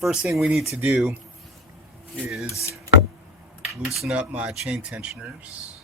first thing we need to do is loosen up my chain tensioners.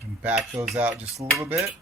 And back those out just a little bit,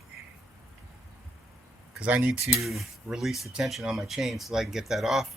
because I need to release the tension on my chain so I can get that off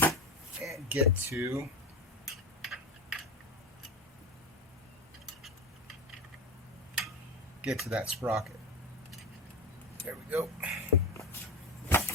and get to that sprocket. There we go.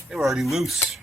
They were already loose.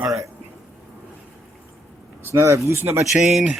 Alright, so now that I've loosened up my chain,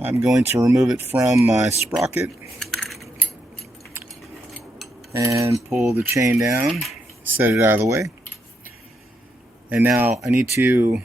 I'm going to remove it from my sprocket and pull the chain down, set it out of the way. And now I need to,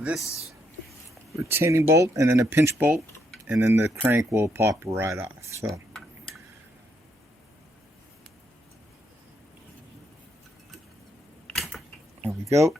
this retaining bolt and then a pinch bolt, and then the crank will pop right off. So there we go.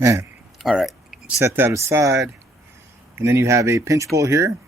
Man, all right, set that aside, and then you have a pinch bolt here.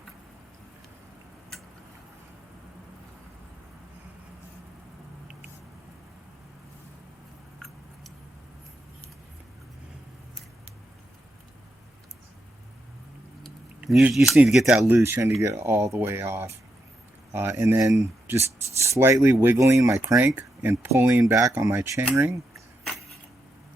And you just need to get that loose. You don't need to get it all the way off. And then just slightly wiggling my crank and pulling back on my chain ring,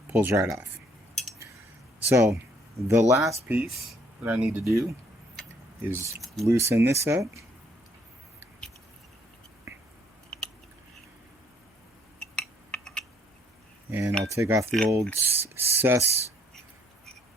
pulls right off. So the last piece that I need to do is loosen this up. And I'll take off the old Sus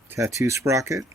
tattoo sprocket.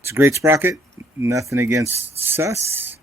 It's a great sprocket, nothing against Sus.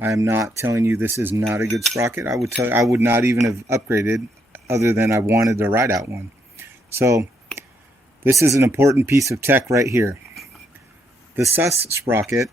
I am not telling you this is not a good sprocket. I would tell you I would not even have upgraded other than I wanted the Ride Out one. So this is an important piece of tech right here. The Sus sprocket,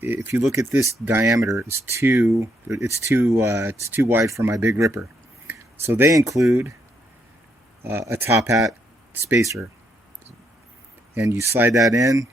if you look at this diameter, it's too wide for my big ripper. So they include a top hat spacer, and you slide that in,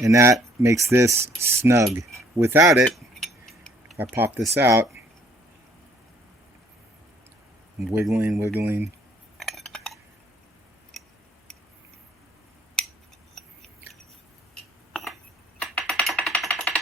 and that makes this snug. Without it, if I pop this out, I'm wiggling.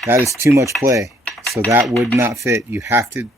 That is too much play, so that would not fit. You have to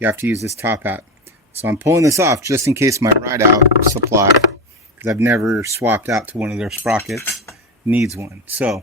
use this top hat. So I'm pulling this off just in case my RideOutSupply, because I've never swapped out to one of their sprockets, needs one. So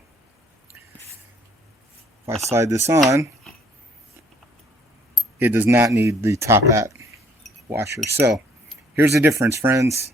if I slide this on, it does not need the top hat washer. So here's the difference, friends.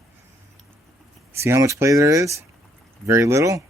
See how much play there is? Very little,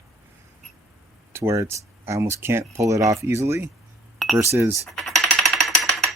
to where I almost can't pull it off easily, versus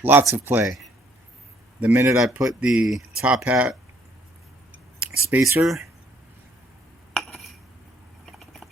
lots of play. The minute I put the top hat spacer,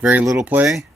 very little play.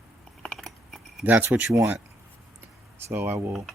That's what you want. So I will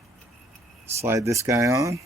slide this guy on.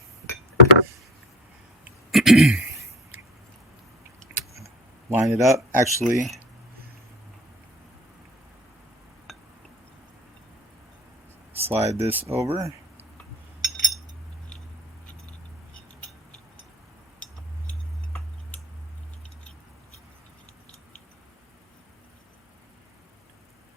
line it up. Actually, slide this over.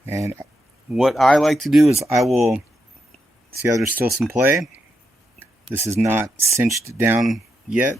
And what I like to do is I will see how there's still some play. This is not cinched down yet.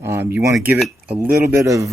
You want to give it a little bit of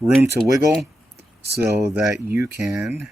room to wiggle so that you can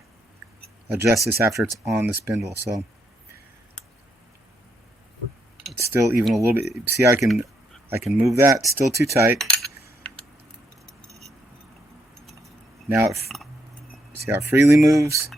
adjust this after it's on the spindle. So it's still even a little bit. See, I can move that. It's still too tight. Now see how it freely moves.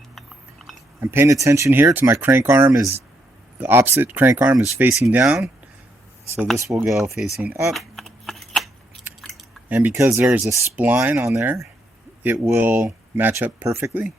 I'm paying attention here to my crank arm is the opposite crank arm is facing down. So this will go facing up. And because there's a spline on there, it will match up perfectly.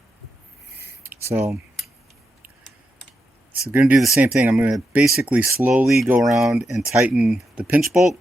So going to do the same thing. I'm going to basically slowly go around and tighten the pinch bolt.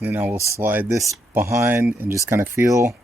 Then I will slide this behind and just kind of feel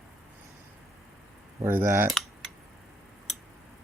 where that,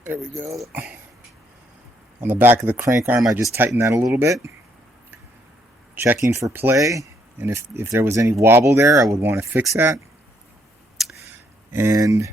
there we go. On the back of the crank arm, I just tighten that a little bit. Checking for play, and if there was any wobble there, I would want to fix that. And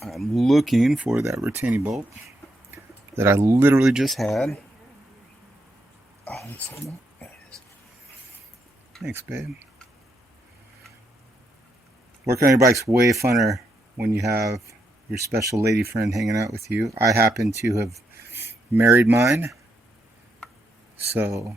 I'm looking for that retaining bolt that I literally just had. Oh, it's there it is. Thanks, babe. Working on your bike's way funner when you have your special lady friend hanging out with you. I happen to have married mine, so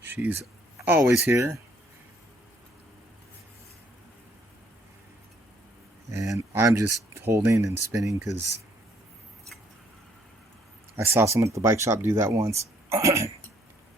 she's always here. And I'm just holding and spinning because I saw someone at the bike shop do that once.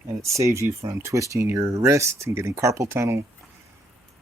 And it saves you from twisting your wrist and getting carpal tunnel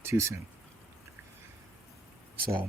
too soon. So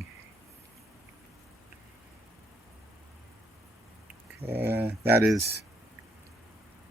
that is,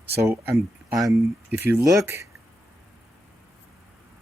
so I'm if you look,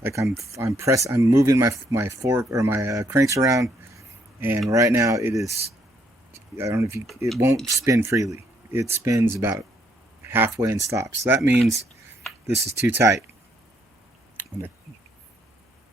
like I'm moving my fork or my cranks around, and right now it is, I don't know if it won't spin freely. It spins about halfway and stops. So that means this is too tight. I'm going to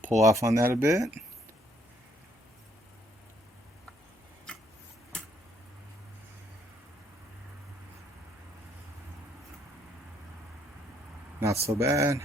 pull off on that a bit. Not so bad.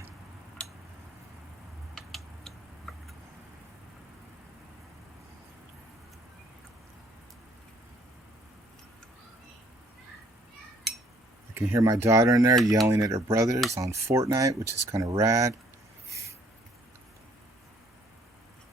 I can hear my daughter in there yelling at her brothers on Fortnite, which is kind of rad.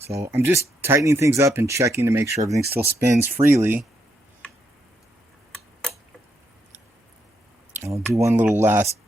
So I'm just tightening things up and checking to make sure everything still spins freely. I'll do one little last.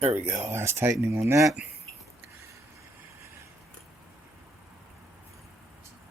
There we go. Last tightening on that.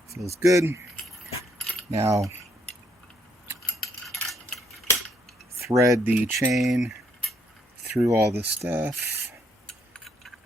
Feels good. Now thread the chain through all the stuff.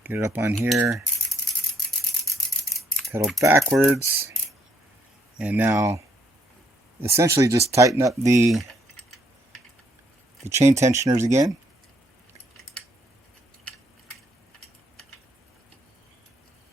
Get it up on here. Pedal backwards. And now essentially just tighten up the chain tensioners again.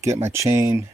Get my chain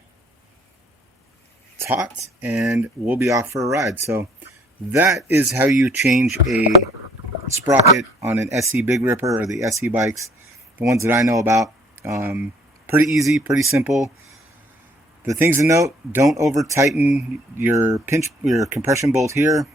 taut, and we'll be off for a ride. So that is how you change a sprocket on an SE Big Ripper or the SE bikes, the ones that I know about. Pretty easy, pretty simple. The things to note: don't over tighten your compression bolt here.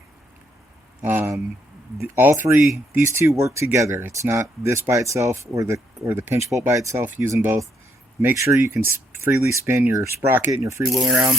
All three, these two work together. It's not this by itself or the pinch bolt by itself. Use them both. Make sure you can freely spin your sprocket and your freewheel around.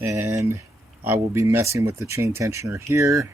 And I will be messing with the chain tensioner here,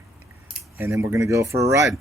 and then we're going to go for a ride.